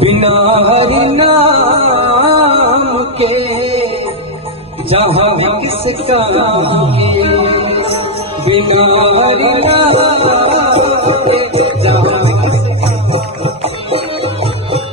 बिना हरि नाम के जहाँ किस काम के, बिना हरि नाम के जहाँ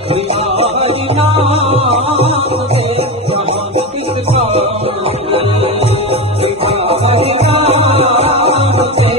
बिना हरि नाम के जहाँ किस काम के, बिना हरि नाम के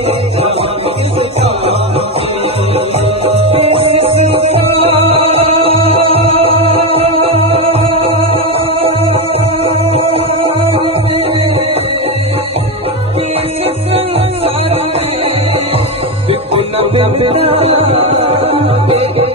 जहाँ किस काम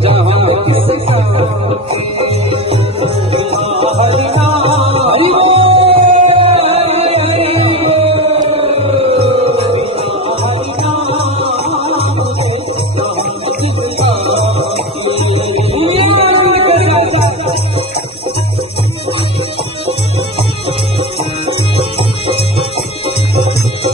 जहाँ किस काम हरि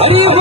हरि